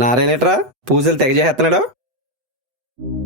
నారాయణట్రా పూజలు తెగ చేస్తున్నాడు.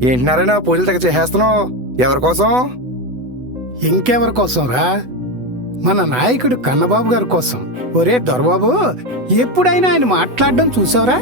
ఏంటి నారాయణ పూజలు తెగ చేసేస్తున్నావు? ఎవరి కోసం? ఇంకెవరి కోసం రా, మన నాయకుడు కన్నబాబు గారి కోసం. ఒరే దొరబాబు, ఎప్పుడైనా ఆయన మాట్లాడడం చూసావురా?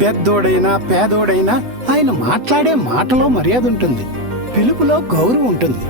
పెద్దోడైనా పేదోడైనా ఆయన మాట్లాడే మాటలో మర్యాద ఉంటుంది, పిలుపులో గౌరవం ఉంటుంది.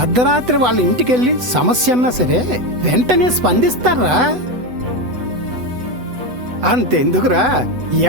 అర్ధరాత్రి వాళ్ళ ఇంటికెళ్ళి సమస్య అన్నా సరే వెంటనే స్పందిస్తారా. అంతెందుకురా,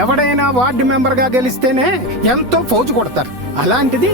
ఎవడైనా వార్డు మెంబర్ గా గెలిస్తేనే ఎంతో ఫౌజు కొడతారు. అలాంటిది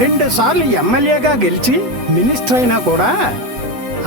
2 సార్లు ఎమ్మెల్యేగా గెలిచి మినిస్టర్ అయినా కూడా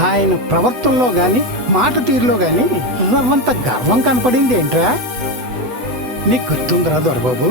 ఆయన ప్రవర్తనలో గాని మాట తీరులో గాని రవ్వంత గర్వం కనపడింది ఏంట్రా? నీకు గుర్తుందిరా దొరబాబు,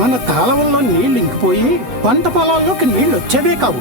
మన కాలువల్లో నీళ్లు ఇంకిపోయి పంట పొలాల్లోకి నీళ్లు వచ్చేవే కావు.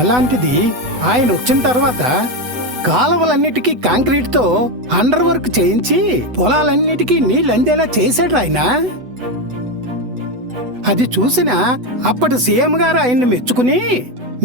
అలాంటిది ఆయన వచ్చిన తర్వాత కాలువలన్నిటికీ కాంక్రీట్ తో అండర్ వర్క్ చేయించి పొలాలన్నిటికీ నీళ్లు అందేలా చేశాడు ఆయన. అది చూసిన అప్పటి సీఎం గారు ఆయన్ని మెచ్చుకుని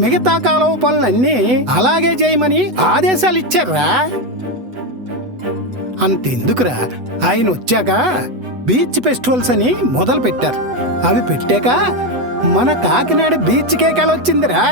మిగతా కాలువ పనులన్నీ అలాగే చేయమని ఆదేశాలు ఇచ్చారా. అంతెందుకురా, ఆయన వచ్చాక బీచ్ ఫెస్టివల్స్ అని మొదలు పెట్టారు. అవి పెట్టాక మన కాకినాడ బీచ్ కేకలొచ్చిందిరా.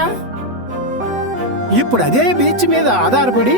ఇప్పుడు అదే బీచ్ మీద ఆధారపడి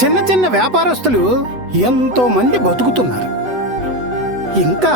చిన్న చిన్న వ్యాపారస్తులు ఎంతో మంది బతుకుతున్నారు. ఇంకా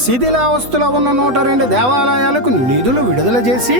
శిథిలావస్థలో ఉన్న 102 దేవాలయాలకు నిధులు విడుదల చేసి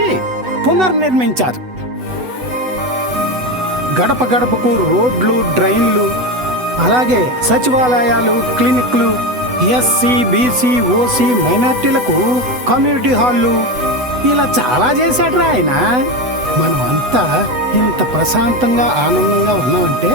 పునర్నిర్మించారు. గడప గడపకు రోడ్లు, డ్రైన్లు, అలాగే సచివాలయాలు, క్లినిక్లు, ఎస్సీ, బీసీ, ఓసీ, మైనార్టీలకు కమ్యూనిటీ హాల్లు, ఇలా చాలా చేశాడు ఆయన. మనం అంతా ఇంత ప్రశాంతంగా ఆనందంగా ఉన్నామంటే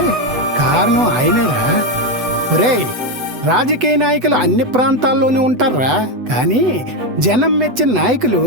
కారణం ఆయనేరా. ఒరేయ్, రాజకీయ నాయకులు అన్ని ప్రాంతాల్లోనూ ఉంటారా, కానీ జనం మెచ్చిన నాయకులు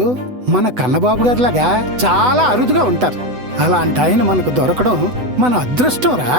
మన కన్నబాబు గారిలాగా చాలా అరుదుగా ఉంటారు. అలాంటి ఆయన మనకు దొరకడం మన అదృష్టంరా.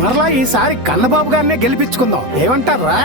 మరలా ఈసారి కన్నబాబు గారినే గెలిపించుకుందాం, ఏమంటారా?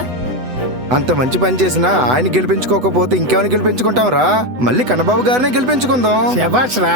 అంత మంచి పని చేసినా ఆయన గెలిపించుకోకపోతే ఇంకెవరిని గెలిపించుకుంటాం రా? మళ్ళీ కన్నబాబు గారినే గెలిపించుకుందాం. శభాష్ రా.